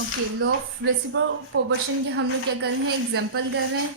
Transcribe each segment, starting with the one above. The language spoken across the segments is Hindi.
ओके, लॉ ऑफ रेसिप्रोपोर्शन के हम लोग क्या कर रहे हैं, एग्जांपल कर रहे हैं।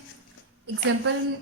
एग्जांपल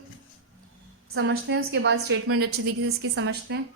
समझते हैं, उसके बाद स्टेटमेंट अच्छे तरीके से इसकी समझते हैं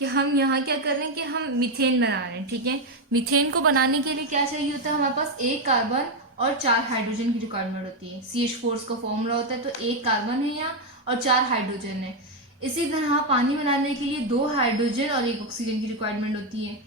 कि हम यहाँ क्या कर रहे हैं कि हम मीथेन बना रहे हैं। ठीक है, मीथेन को बनाने के लिए क्या चाहिए होता है, हमारे पास एक कार्बन और 4 हाइड्रोजन की रिक्वायरमेंट होती है। CH4 का फॉर्मूला होता है, तो एक कार्बन है यहाँ और 4 हाइड्रोजन है। इसी तरह पानी बनाने के लिए 2 हाइड्रोजन और 1 ऑक्सीजन की रिक्वायरमेंट होती है,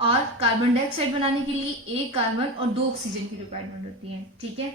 और कार्बन डाइऑक्साइड बनाने के लिए 1 कार्बन और 2 ऑक्सीजन की रिक्वायरमेंट होती है। ठीक है,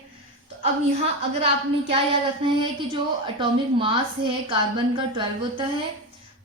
तो अब यहाँ अगर आपने क्या याद रखना है कि जो एटॉमिक मास है कार्बन का 12 होता है,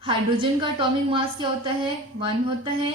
हाइड्रोजन का एटॉमिक मास क्या होता है, 1 होता है,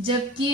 जबकि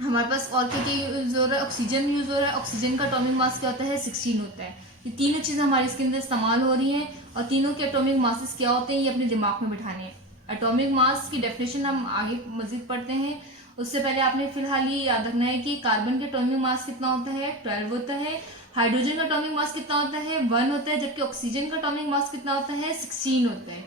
हमारे पास और क्या क्या यूज हो रहा है, ऑक्सीजन यूज हो रहा है। ऑक्सीजन का एटॉमिक मास क्या होता है, 16 होता है। ये तीनों चीजें हमारे इसके अंदर इस्तेमाल हो रही हैं, और तीनों के एटॉमिक मासेस क्या होते हैं ये अपने दिमाग में बिठाने हैं। एटॉमिक मास की डेफिनेशन हम आगे मजीद पढ़ते हैं, उससे पहले आपने फिलहाल ये याद रखना है कि कार्बन का एटॉमिक मास कितना होता है, 12 होता है। हाइड्रोजन का एटॉमिक मास कितना होता है, 1 होता है, जबकि ऑक्सीजन का एटॉमिक मास कितना होता है, 16 होता है।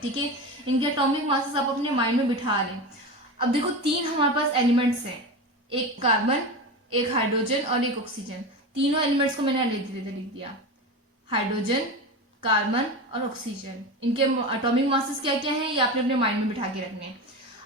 ठीक है, इनके एटॉमिक मासेस आप अपने माइंड में बिठा लें। अब देखो, 3 हमारे पास एलिमेंट्स हैं, एक कार्बन, एक हाइड्रोजन और एक ऑक्सीजन। तीनों एलिमेंट्स को मैंने धीरे धीरे लिख दिया, हाइड्रोजन, कार्बन और ऑक्सीजन। इनके एटॉमिक मासेस क्या क्या हैं ये आपने अपने माइंड में बिठा के रखने हैं।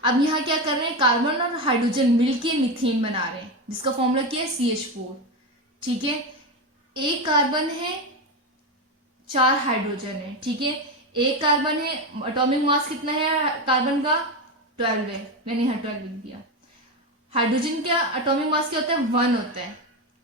अब यहाँ क्या कर रहे हैं, कार्बन और हाइड्रोजन मिलके मीथेन बना रहे हैं, जिसका फॉर्मूला क्या है, CH4। ठीक है, एक कार्बन है, 4 हाइड्रोजन है। ठीक है, एक कार्बन है, एटॉमिक मास कितना है कार्बन का, 12 है, मैंने यहाँ 12 लिख दिया। हाइड्रोजन का एटॉमिक मास क्या होता है, 1 होता है।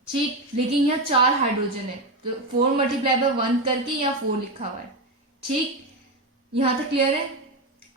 ठीक, लेकिन यहाँ 4 हाइड्रोजन है, तो 4 मल्टीप्लाई बाय 1 करके यहाँ 4 लिखा हुआ है। ठीक, यहाँ तक क्लियर है।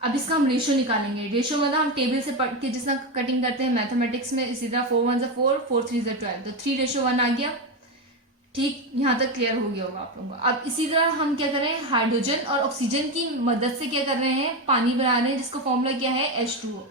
अब इसका हम रेशियो निकालेंगे। रेशियो मतलब हम टेबल से पढ़ के जिस तरह कटिंग करते हैं मैथमेटिक्स में, इसी तरह 4 1 = 4, 4 3 = 12, तो 3:1 आ गया। ठीक, यहाँ तक क्लियर हो गया होगा आप लोगों को। अब इसी तरह हम क्या कर रहे हैं, हाइड्रोजन और ऑक्सीजन की मदद से क्या कर रहे हैं, पानी बना रहे हैं, जिसका फॉर्मूला क्या है, H2O।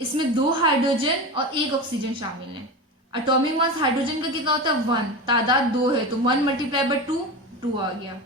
इसमें 2 हाइड्रोजन और 1 ऑक्सीजन शामिल है। एटॉमिक मास हाइड्रोजन का कितना होता है, 1, तादाद 2 है, तो 1 × 2 2 आ गया।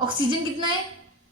ऑक्सीजन कितना है,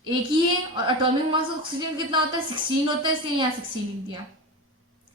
एक ही है, और एटॉमिक मास ऑक्सीजन कितना होता है, 16 होता है, इसलिए यहाँ 16 लिख दिया।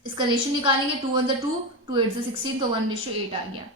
इसका रेशियो निकालेंगे, 2 1 = 2, 2 8 = 16, तो 1:8 आ गया।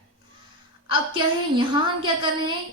अब क्या है, यहाँ हम क्या कर रहे हैं,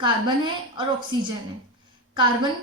कार्बन है और ऑक्सीजन है, कार्बन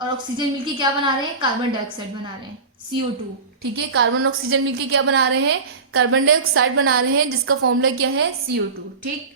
और ऑक्सीजन मिलके क्या बना रहे हैं, कार्बन डाइऑक्साइड बना रहे हैं, CO2। ठीक है, कार्बन और ऑक्सीजन मिलके क्या बना रहे हैं, कार्बन डाइऑक्साइड बना रहे हैं, जिसका फॉर्मूला क्या है, CO2। ठीक,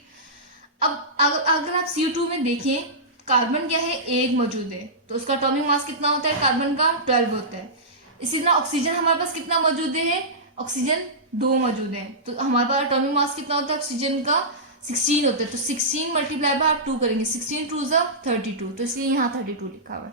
अब अगर आप CO2 में देखें, कार्बन क्या है, 1 मौजूद है, तो उसका एटॉमिक मास कितना होता है, कार्बन का 12 होता है। इसी तरह ऑक्सीजन हमारे पास कितना मौजूद है, ऑक्सीजन 2 मौजूद है, तो हमारे पास एटॉमिक मास कितना होता है ऑक्सीजन का, 16 होता है, तो 16 मल्टीप्लाई बाय आप 2 करेंगे, 16 2 = 32, तो इसलिए यहाँ 32 लिखा हुआ है।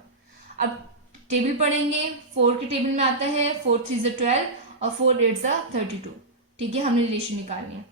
अब टेबल पढ़ेंगे, 4 के टेबल में आता है 4 3 = 12 और 4 8 = 32। ठीक है, हमने रेशियो निकाल लिया।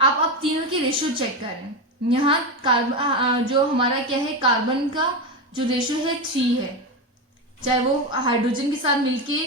आप तीनों की रेशियो चेक करें। यहाँ कार्बन जो हमारा क्या है, कार्बन का जो रेशियो है 3 है, चाहे वो हाइड्रोजन के साथ मिलके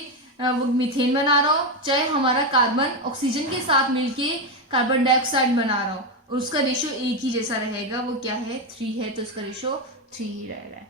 वो मीथेन बना रहा हो, चाहे हमारा कार्बन ऑक्सीजन के साथ मिलके कार्बन डाइऑक्साइड बना रहा हो, और उसका रेशियो एक ही जैसा रहेगा, वो क्या है, 3 है, तो उसका रेशियो 3 ही रह रहा है।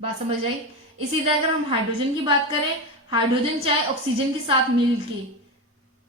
बात समझ आई। इसी तरह अगर हम हाइड्रोजन की बात करें, हाइड्रोजन चाहे ऑक्सीजन के साथ मिलके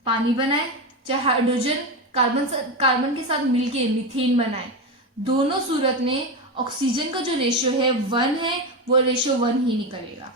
पानी बनाए, चाहे हाइड्रोजन कार्बन के साथ मिलके मीथेन बनाए, दोनों सूरत में ऑक्सीजन का जो रेशियो है 1 है, वो रेशियो 1 ही निकलेगा।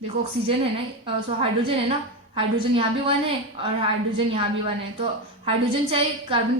देखो, ऑक्सीजन है ना, सो हाइड्रोजन है ना, हाइड्रोजन यहाँ भी 1 है और हाइड्रोजन यहाँ भी 1 है, तो हाइड्रोजन चाहे कार्बन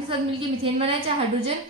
के साथ मिलके मीथेन बनाए, चाहे हाइड्रोजन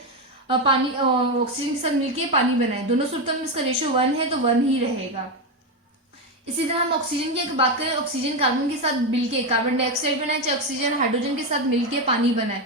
पानी ऑक्सीजन के साथ मिलके पानी बनाए, दोनों सूरतों में इसका रेशियो 1 है, तो 1 ही रहेगा। इसी तरह हम ऑक्सीजन की बात करें, ऑक्सीजन कार्बन के साथ मिलके कार्बन डाइऑक्साइड बनाए, चाहे ऑक्सीजन हाइड्रोजन के साथ मिलके पानी बनाए,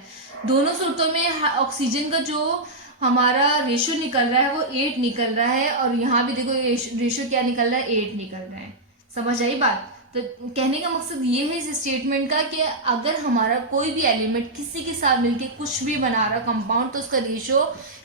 दोनों सूरतों में ऑक्सीजन का जो हमारा रेशियो निकल रहा है वो 8 निकल रहा है, और यहाँ भी देखो रेशियो क्या निकल रहा है, 8 निकल रहा है। समझ आई बात। तो कहने का मकसद ये है इस स्टेटमेंट का कि अगर हमारा कोई भी एलिमेंट किसी के साथ मिलके कुछ भी बना रहा कंपाउंड, तो उसका रेशियो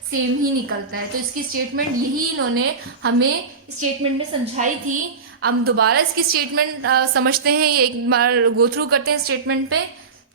सेम ही निकलता है। तो इसकी स्टेटमेंट यही इन्होंने हमें स्टेटमेंट में समझाई थी। अब दोबारा इसकी स्टेटमेंट समझते हैं, ये एक बार गो थ्रू करते हैं स्टेटमेंट पे।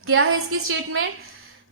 क्या है इसकी स्टेटमेंट,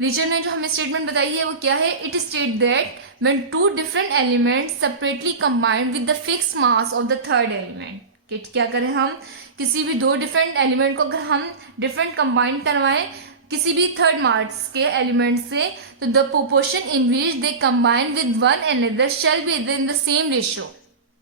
रीचर ने जो हमें स्टेटमेंट बताई है वो क्या है, it state that when 2 different elements separately combined with the fixed mass of the third element, क्या करें हम, किसी भी 2 डिफरेंट एलिमेंट को अगर हम डिफरेंट कंबाइन करवाएं किसी भी थर्ड मास के एलिमेंट से, तो the proportion in which they combine with one another shall be in the same ratio.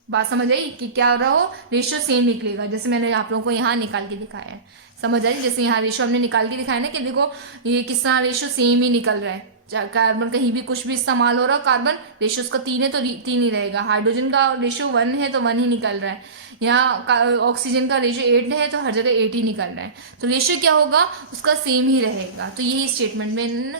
बात समझ आई कि क्या हो रहा हो, रेशियो सेम निकलेगा, जैसे मैंने आप लोगों को यहाँ निकाल के दिखाया है। समझ आई, जैसे यहाँ रेशियो हमने निकाल के दिखाया ना कि देखो ये किस तरह रेशियो सेम ही निकल रहा है। कार्बन कहीं भी कुछ भी इस्तेमाल हो रहा है, कार्बन रेशियो उसका 3 है तो 3 ही रहेगा। हाइड्रोजन का रेशियो 1 है तो 1 ही निकल रहा है। यहाँ ऑक्सीजन का रेशियो 8 है तो हर जगह 8 ही निकल रहा है, तो रेशियो क्या होगा उसका सेम ही रहेगा। तो यही स्टेटमेंट में इन्होंने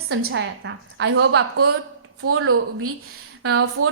समझाया था। आई होप आपको फोर्थ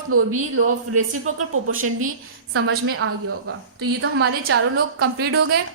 लॉ भी, लॉ ऑफ रेसिप्रोकल प्रोपोर्शन भी समझ में आ गया होगा। तो ये तो हमारे चारों लोग कंप्लीट हो गए।